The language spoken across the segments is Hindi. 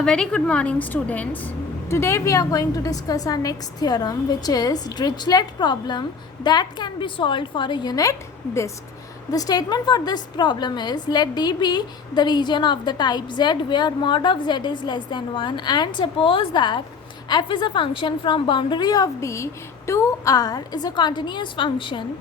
A very good morning, students. Today we are going to discuss our next theorem, which is Dirichlet problem that can be solved for a unit disk. The statement for this problem is, let D be the region of the type Z where mod of Z is less than 1, and suppose that f is a function from boundary of D to R is a continuous function.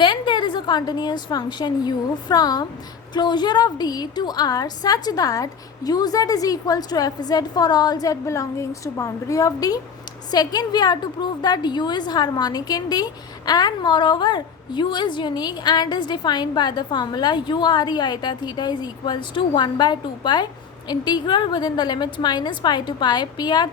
Then there is a continuous function u from closure of D to R such that uz is equals to fz for all z belongings to boundary of D. Second, we are to prove that u is harmonic in D, and moreover u is unique and is defined by the formula u re iota theta is equals to 1 by 2 pi integral within the limits minus pi to pi pr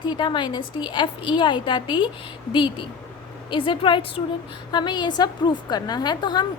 theta minus t f e iota t dt. Is it right student? हमें ये सब प्रूफ करना है, तो हम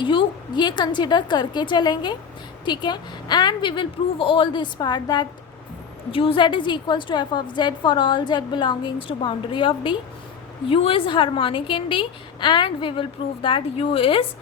ये कंसिडर करके चलेंगे, ठीक है. And we will prove all this part that u z is equals to f of z for all z belongings to boundary of D. U is harmonic in D and we will prove that u is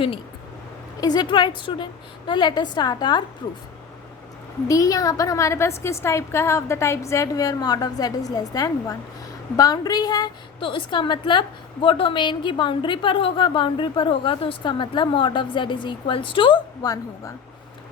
unique. Is it right student? Now let us start our proof. D यहाँ पर हमारे पास किस टाइप का है? Of the type z where mod of z is less than 1. Boundary है तो इसका मतलब वो डोमेन की बाउंड्री पर होगा तो इसका मतलब mod of z is equals to 1 होगा.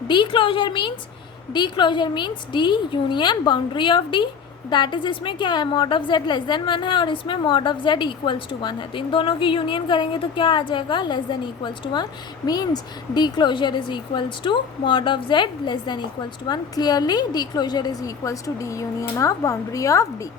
D closure means D union boundary of D, that is इसमें क्या है? Mod of z less than 1 है और इसमें mod of z equals to 1 है, तो इन दोनों की यूनियन करेंगे तो क्या आ जाएगा? Less than equals to 1. Means D closure is equals to mod of z less than equals to 1. Clearly D closure is equals to D union of boundary of D.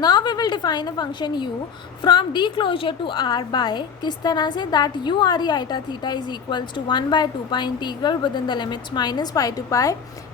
Now we will define a function u from D closure to R by किस तरह से? that u re iota theta is equals to 1 by 2 pi integral within the limits minus pi to pi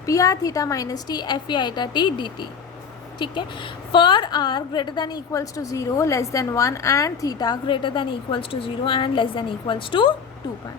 pr theta minus t f e iota t dt. ठीक है. for r greater than equals to 0 less than 1 and theta greater than equals to 0 and less than equals to 2 pi.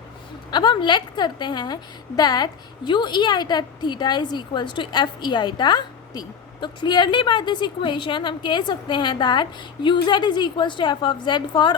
अब हम लेट करते हैं that u e iota theta is equals to f e iota t. तो क्लियरली बाय दिस इक्वेशन हम कह सकते हैं that u z is equals to f of z for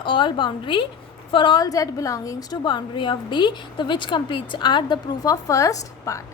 all z belongings to boundary of D, तो which completes are the proof of first part.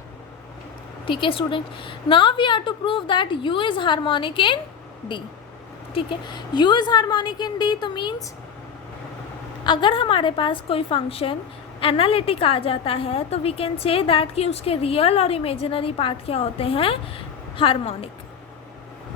ठीक है student. Now we are to prove that u is harmonic in D. ठीक है, u is harmonic in D तो मीन्स अगर हमारे पास कोई फंक्शन एनालिटिक आ जाता है तो वी कैन से दैट कि उसके रियल और इमेजिनरी पार्ट क्या होते हैं? हार्मोनिक.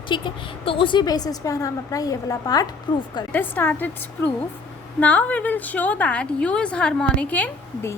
ठीक है, तो उसी बेसिस पे हम अपना ये वाला पार्ट प्रूव करते हैं. Start its proof. Now we will show that u is harmonic in D.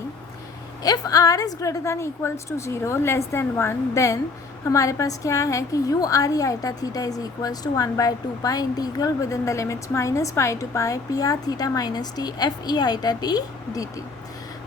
If r is greater than equals to 0 less than 1 then हमारे पास क्या है कि u r e iota theta is equals to 1 by 2 pi integral within the limits minus pi to pi P r theta minus t f e iota t d t.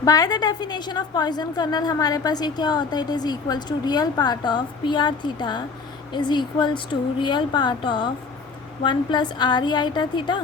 By the definition of Poisson kernel हमारे पास ये क्या होता है? It is equals to real part of P r theta is equals to real part of 1 plus r e iota theta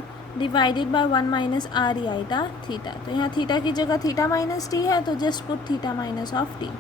divided by 1 minus r e iota theta. तो यहाँ थीटा की जगह थीटा माइनस टी है तो just put theta minus of t.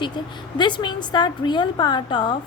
ठीक है, this means that real part of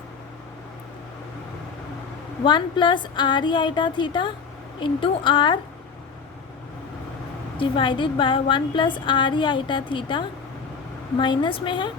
1 plus r e iota theta into r divided by 1 plus r e iota theta minus में है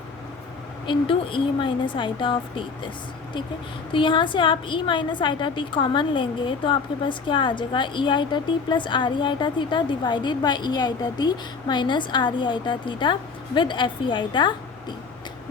into e minus iota of t this. ठीक है, तो यहाँ से आप e minus iota t common लेंगे तो आपके पास क्या आ जाएगा? E iota t plus r e iota theta divided by e iota t minus r e iota theta with f e iota t.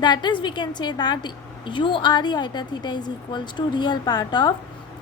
That is we can say that u r e iota theta is equals to real part of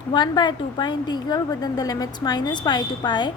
1 by 2 pi integral within the limits minus pi to pi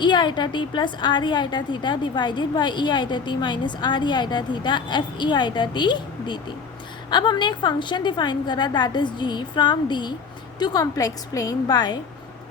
e iota t plus r e iota theta divided by e iota t minus r e iota theta f e iota t d t. अब हमने एक फंक्शन डिफाइन करा that is g from D to complex plane by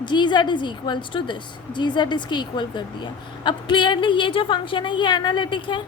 g z is equals to this. G z इसके इक्वल कर दिया. अब क्लियरली ये जो फंक्शन है ये एनालिटिक है.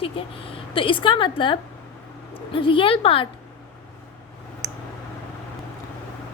ठीक है, तो इसका मतलब real part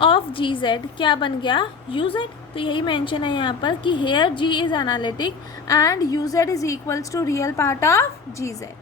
of g z क्या बन गया? U z. तो यही मेंशन है यहाँ पर कि here g is analytic and u z is equals to real part of g z.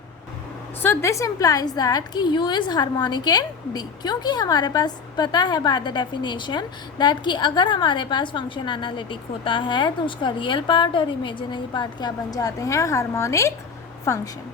So this implies that कि u is harmonic in D, क्योंकि हमारे पास पता है बाय द डेफिनेशन दैट कि अगर हमारे पास फंक्शन एनालिटिक होता है तो उसका रियल पार्ट और इमेजिनरी पार्ट क्या बन जाते हैं? Harmonic function.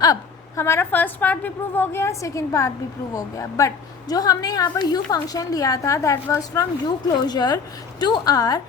अब हमारा फर्स्ट पार्ट भी प्रूव हो गया, सेकेंड पार्ट भी प्रूव हो गया। बट जो हमने यहाँ पर यू फंक्शन लिया था that was from u closure to R,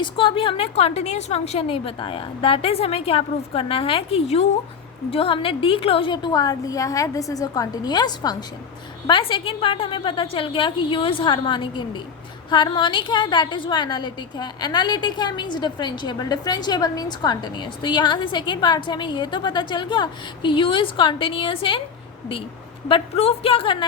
इसको अभी हमने कॉन्टिन्यूस फंक्शन नहीं बताया। दैट इज़ हमें क्या प्रूव करना है कि यू जो हमने डी क्लोजर टू आर लिया है this is a continuous function. By second part हमें पता चल गया कि u is harmonic in D. Harmonic है दैट इज़ वो एनालिटिक है, एनालिटिक है means differentiable, differentiable means continuous. तो यहाँ से सेकेंड पार्ट से हमें ये तो पता चल गया कि u is continuous in D. But proof क्या करना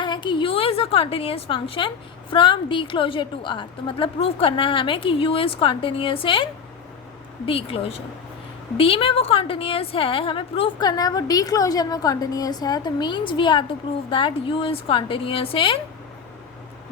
है कि u is a continuous function from D closure to R. तो मतलब प्रूफ करना है हमें कि u is continuous in D closure. D में वो कॉन्टिन्यूस है, हमें प्रूफ करना है वो डी क्लोजर में कॉन्टिन्यूस है। तो means we are to prove that u is continuous in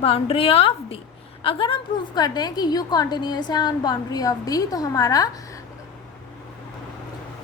boundary of D. अगर हम प्रूफ कर दें कि यू कॉन्टिन्यूस है ऑन बाउंड्री ऑफ डी तो हमारा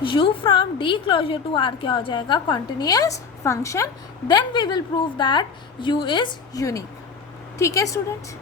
u from D closure to R क्या हो जाएगा, continuous function. Then we will prove that u is unique. ठीक है स्टूडेंट्स,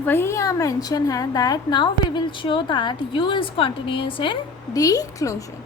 वही यहाँ मेंशन है that now we will show that u is continuous in D closure.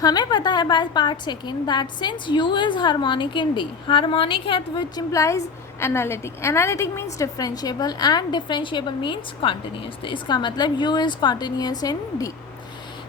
हमें पता है by part second that since u is harmonic in D, harmonic है तो which implies analytic, analytic means differentiable and differentiable means continuous. तो इसका मतलब u is continuous in D.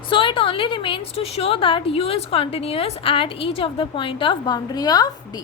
So it only remains to show that u is continuous at each of the point of boundary of D.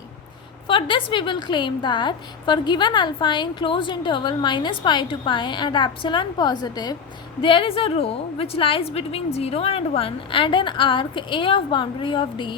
For this we will claim that for given alpha in closed interval minus pi to pi and epsilon positive, there is a row which lies between 0 and 1 and an arc A of boundary of D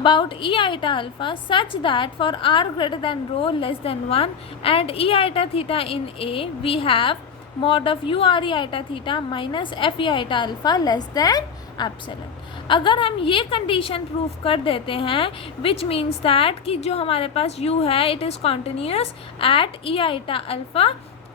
about E iota alpha such that for r greater than rho less than 1 and E iota theta in A we have mod of u r e iota theta minus f e iota alpha less than epsilon. अगर हम ये कंडीशन प्रूफ कर देते हैं विच मीन्स दैट कि जो हमारे पास u है it is continuous at e iota alpha,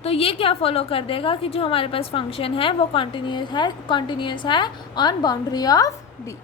तो ये क्या फॉलो कर देगा कि जो हमारे पास फंक्शन है वो कॉन्टिन्यूस है ऑन बाउंड्री ऑफ डी।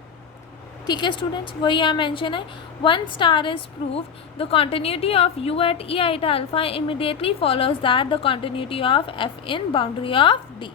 ठीक है स्टूडेंट्स, वही यहाँ मेंशन है one star is prove the continuity of u at e iota alpha immediately follows that the continuity of f in boundary of d.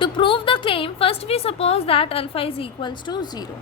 To prove the claim first we suppose that alpha is equals to 0।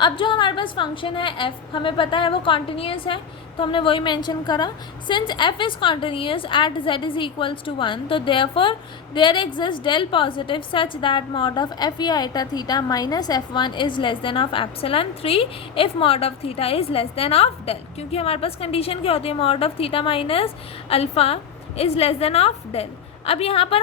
अब जो हमारे पास फंक्शन है f हमें पता है वो कॉन्टिन्यूस है, तो हमने वही मेंशन करा since f is continuous at z is equals to 1 तो therefore there exist del positive such that mod of f e iota theta minus f1 is less than of epsilon 3 if mod of theta is less than of del. क्योंकि हमारे पास कंडीशन क्या होती है, mod of theta minus alpha is less than of del. अब यहाँ पर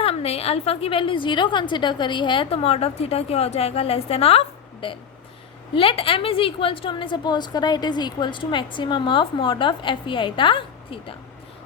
हमने अल्फ़ा की वैल्यू 0 कंसिडर करी है तो मॉड ऑफ थीटा क्या हो जाएगा, less than of del. Let m is equals to, हमने सपोज करा it is equals to maximum of mod of f e iota theta.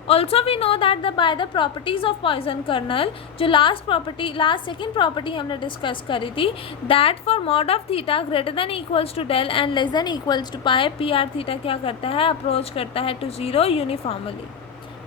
Also we know that the by the properties of Poisson kernel, जो लास्ट सेकेंड प्रॉपर्टी हमने डिस्कस करी थी that for mod of theta greater than equals to del and less than equals to pi P r theta क्या करता है, अप्रोच करता है टू 0 यूनिफॉर्मली।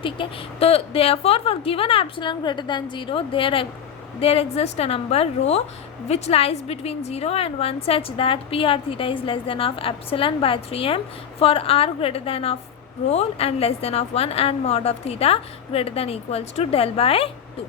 ठीक है, तो therefore for given epsilon greater than 0 there exists a number rho which lies between 0 and 1 such that PR theta is less than of epsilon by 3m for r greater than of rho and less than of 1 and mod of theta greater than equals to del by 2।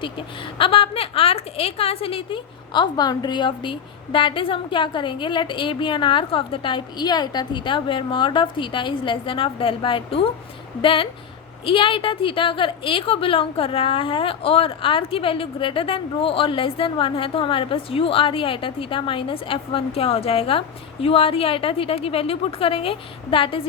ठीक है, अब आपने आर्क ए कहाँ से ली थी, of boundary of D. That is हम क्या करेंगे, let a be an arc of the type e iota theta where mod of theta is less than of del by 2। Then e iota theta अगर ए को बिलोंग कर रहा है और आर की वैल्यू ग्रेटर देन रो और लेस देन 1 है तो हमारे पास u r e iota theta minus f1 क्या हो जाएगा, u r e iota theta की वैल्यू पुट करेंगे that is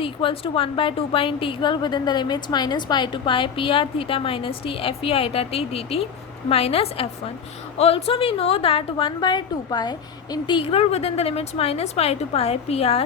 equals to 1/2 pi integral within the limits minus pi to pi P r theta minus t f e iota t d t minus f1. Also we know that 1/2 pi integral within the limits minus pi to pi pr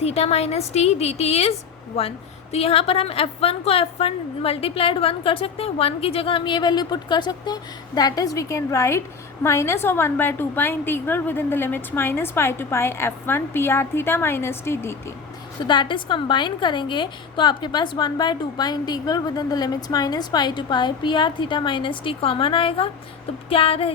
theta minus t dt is 1। तो यहाँ पर हम f1 को f1 मल्टीप्लाइड 1 कर सकते हैं, 1 की जगह हम ये वैल्यू पुट कर सकते हैं that is we can write minus और 1/2 pi integral within the limits minus pi to pi f1 pr theta minus t dt। तो दैट इज़ कंबाइन करेंगे तो आपके पास 1/2 pi integral within the limits minus pi to pi P r theta minus t common आएगा तो क्या रह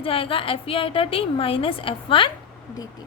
जाएगा, f e iota t minus f1 dt।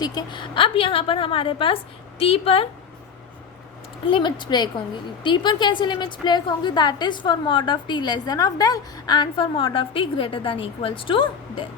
ठीक है, अब यहाँ पर हमारे पास टी पर लिमिट्स ब्रेक होंगी। टी पर कैसे लिमिट्स ब्रेक होंगी, that is for mod of t less than of del and for mod of t greater than equals to del.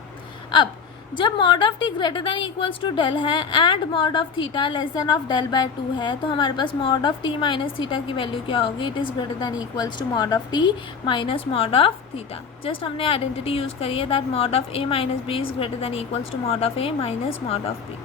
अब जब mod of t greater than equals to del है and mod of theta less than of del by 2 है, तो हमारे पास mod of t minus theta की वैल्यू क्या होगी? It is greater than equals to mod of t minus mod of theta. Just हमने आइडेंटिटी यूज़ करी है that mod of a minus b is greater than equals to mod of a minus mod of b.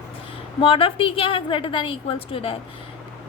Mod of t क्या है? Greater than equals to del.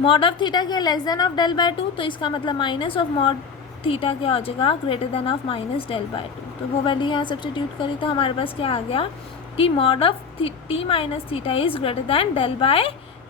Mod of theta क्या है? Less than of del by 2, तो इसका मतलब माइनस ऑफ मॉड थीटा क्या हो जाएगा? Greater than of minus del by 2. तो वो वैल्यू यहाँ सब्स्टिट्यूट करी तो हमारे पास क्या आ गया कि mod of t minus theta is greater than del by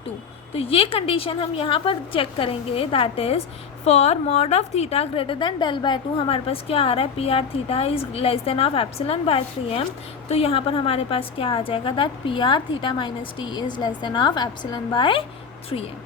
2. तो ये कंडीशन हम यहाँ पर चेक करेंगे, that is for mod of theta greater than del by 2 हमारे पास क्या आ रहा है? P r theta is less than of epsilon by 3m. तो यहाँ पर हमारे पास क्या आ जाएगा? That p r theta minus t is less than of epsilon by 3m.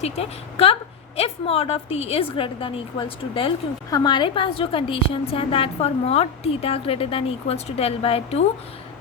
ठीक है, कब? If mod of t is greater than equals to del, क्योंकि हमारे पास जो कंडीशंस हैं that for mod theta greater than equals to del by 2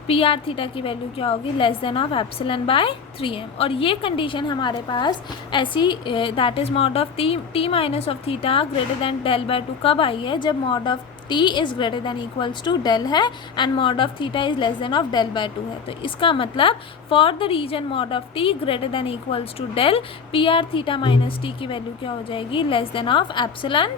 p r theta की वैल्यू क्या होगी? Less than of epsilon by 3m. और ये कंडीशन हमारे पास ऐसी that is mod of t minus of theta greater than del by 2 कब आई है? जब mod of T is greater than equals to del है and mod of theta is less than of del by 2 है. तो इसका मतलब for the region mod of t greater than equals to del p r theta minus t की वैल्यू क्या हो जाएगी? Less than of epsilon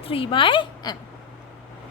3 by m.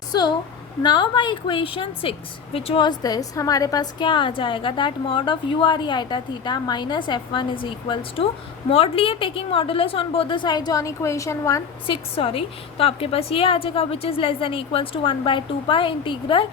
So now by equation 6 which was this, हमारे पास क्या आ जाएगा? That mod of u r e iota theta minus f1 is equals to mod लिए taking modulus on both the sides on equation 6 sorry, तो आपके पास ये आ जाएगा which is less than equals to 1/2 pi integral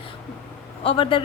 over the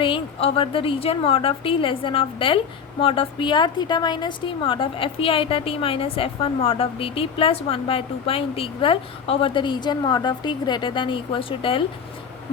region mod of t less than of del mod of pr theta minus t mod of fe iota t minus f1 mod of dt plus 1/2 pi integral over the region mod of t greater than equals to del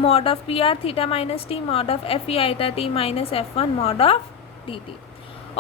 mod of pr theta minus t mod of fe iota t minus f1 mod of dt.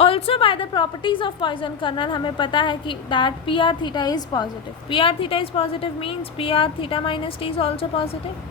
Also by the properties of Poisson kernel हमें पता है कि that pr theta is positive. pr theta is positive means pr theta minus t is also positive.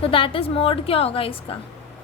तो दैट इज़ मॉड क्या होगा इसका?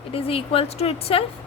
It is equals to itself.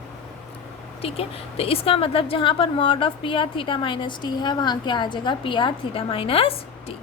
ठीक है, तो इसका मतलब जहाँ पर mod of P r theta minus t है वहाँ क्या आ जाएगा? P r theta minus t.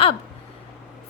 अब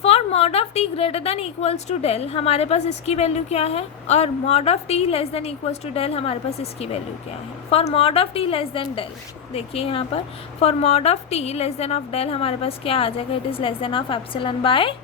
for mod of t greater than equals to del हमारे पास इसकी वैल्यू क्या है? और mod of t less than equals to del हमारे पास इसकी वैल्यू क्या है? For mod of t less than del, देखिए यहाँ पर for mod of t less than of del हमारे पास क्या आ जाएगा? It is less than of epsilon by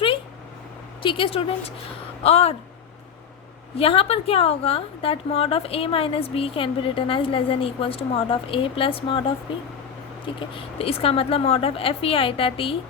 3. ठीक है स्टूडेंट्स, और यहाँ पर क्या होगा? That mod of a minus b can be written as less than equals to mod of a plus mod of b. ठीक है, तो इसका मतलब mod of f e iota t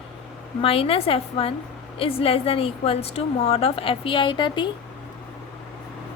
minus f1 is less than equals to mod of f e iota t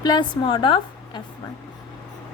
plus mod of f1.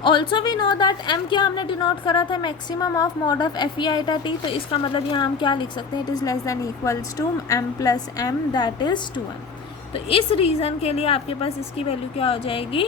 Also we know that m क्या हमने डिनोट करा था? Maximum of mod of f e iota t. तो इसका मतलब यहाँ हम क्या लिख सकते हैं? It is less than equals to m plus m that is 2m. तो इस रीज़न के लिए आपके पास इसकी वैल्यू क्या हो जाएगी?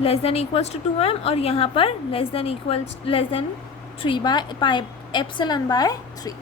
Less than equals to 2m और यहाँ पर less than 3 by epsilon by 3.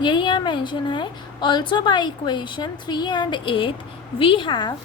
यही यहाँ मेंशन है. Also by equation 3 and 8 we have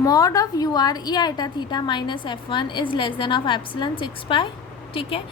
mod of u r e iota theta minus f1 is less than of epsilon 6 pi. ठीक है,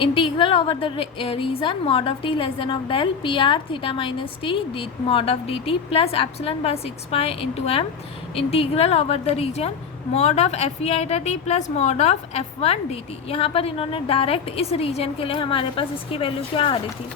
integral over the region mod of t less than of del p r theta minus t d mod of d t plus epsilon by 6 pi into m integral over the region mod of f e iota t plus mod of f1 d t. यहाँ पर इन्होंने डायरेक्ट इस रीजन के लिए हमारे पास इसकी वैल्यू क्या आ रही थी?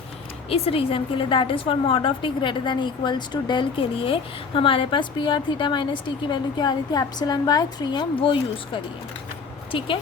इस रीजन के लिए that is for mod of t greater than equals to del के लिए हमारे पास p r theta minus t की वैल्यू क्या आ रही थी? एप्सिलॉन बाय 3m, वो यूज़ करिए. ठीक है,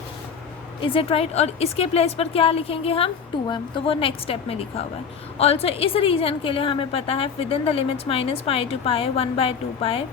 इज़ इट राइट? और इसके प्लेस पर क्या लिखेंगे हम? 2m, तो वो नेक्स्ट स्टेप में लिखा हुआ है. ऑल्सो इस रीजन के लिए हमें पता है within the limits minus pi to pi 1/2 pi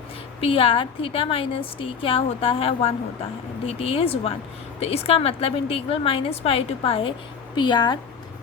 P r theta minus t क्या होता है? 1 होता है. D t is 1. तो इसका मतलब integral minus pi to pi P r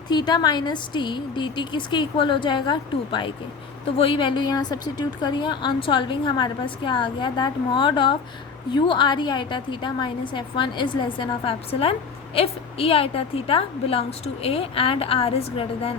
theta minus t d t किसके इक्वल हो जाएगा? 2 पाई के. तो वही वैल्यू यहाँ सब्सिट्यूट करिए. ऑन सॉल्विंग हमारे पास क्या आ गया? That mod of u r e iota theta minus f1 is less than of epsilon if e iota theta belongs to A and r is greater than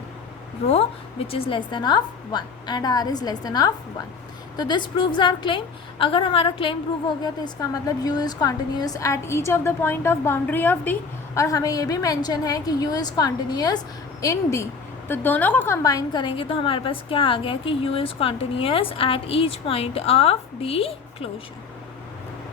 rho which is less than of 1 and r is less than of 1. तो दिस प्रूव्स आर क्लेम. अगर हमारा क्लेम प्रूव हो गया तो इसका मतलब u is continuous at each of the point of boundary of d. और हमें ये भी मेंशन है कि u is continuous in d. तो दोनों को कंबाइन करेंगे तो हमारे पास क्या आ गया कि u is continuous at each point of d closure.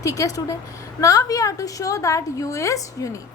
ठीक है student. Now we are to show that u is unique.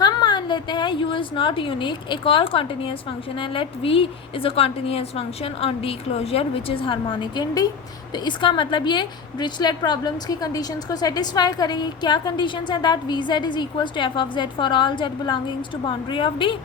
हम मान लेते हैं u इज़ नॉट यूनिक एक और कॉन्टिन्यूस फंक्शन है. Let v is a continuous function on d closure which is harmonic in D. तो इसका मतलब ये डिरिचलेट प्रॉब्लम्स की कंडीशंस को सेटिस्फाई करेगी. क्या कंडीशंस हैं? That v z is equals to f of z for all z belongings to boundary of d.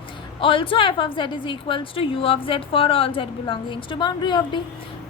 Also f of z is equals to u of z for all z belongings to boundary of D.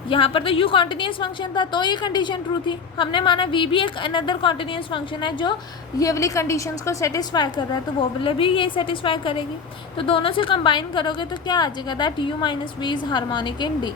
यहाँ पर तो u कॉन्टिन्यूस फंक्शन था तो ये कंडीशन ट्रू थी. हमने माना v भी एक अनदर कॉन्टिन्यूस फंक्शन है जो ये वाली कंडीशंस को सेटिस्फाई कर रहा है, तो वो वाले भी ये सेटिस्फाई करेगी. तो दोनों से कंबाइन करोगे तो क्या आ जाएगा? That u minus v is harmonic in d.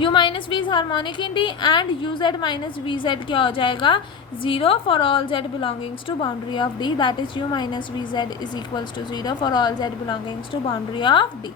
u minus v is harmonic in d and u z minus v z क्या हो जाएगा? 0 for all z belongings to boundary of d. That is u minus v z is equals to 0 for all z belongings to boundary of d.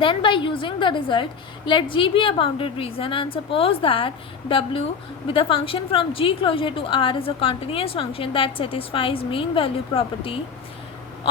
Then by using the result, let G be a bounded region and suppose that W with a function from G closure to R is a continuous function that satisfies mean value property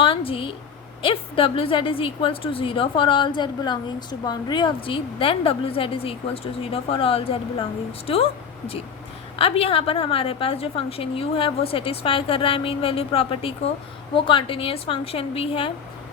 on G. If WZ is equals to 0 for all Z belongings to boundary of G, then WZ is equals to 0 for all Z belongings to G. अब यहाँ पर हमारे पास जो फंक्शन u है वो सेटिस्फाई कर रहा है मीन वैल्यू प्रॉपर्टी को. वो कॉन्टिन्यूस फंक्शन भी है,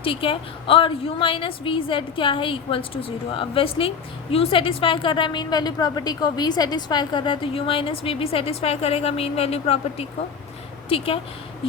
ठीक है. और u माइनस वी जेड क्या है? Equals to 0. Obviously u satisfy कर रहा है मीन वैल्यू प्रॉपर्टी को, v सेटिस्फाई कर रहा है, तो u माइनस वी भी सेटिस्फाई करेगा मीन वैल्यू प्रॉपर्टी को. ठीक है.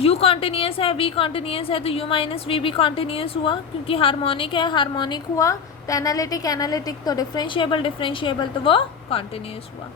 u कॉन्टिन्यूस है, v कॉन्टिन्यूस है, तो u माइनस वी भी कॉन्टिन्यूस हुआ क्योंकि हार्मोनिक है, हार्मोनिक हुआ तो एनालिटिक, एनालिटिक तो डिफरेंशिएबल, डिफरेंशिएबल तो वो कॉन्टिन्यूस हुआ.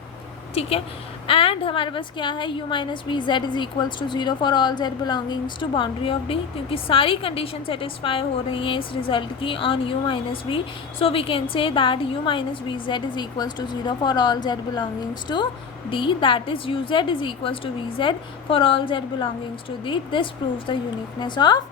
ठीक है. एंड हमारे पास क्या है? u minus v z is equals to 0 for all z belongings to boundary of d. क्योंकि सारी कंडीशन सेटिस्फाई हो रही हैं इस रिजल्ट की on u minus v, so we can say that u minus v z is equals to 0 for all z belongings to d. That is u z is equals to v z for all z belongings to d. This proves the uniqueness of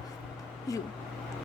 u.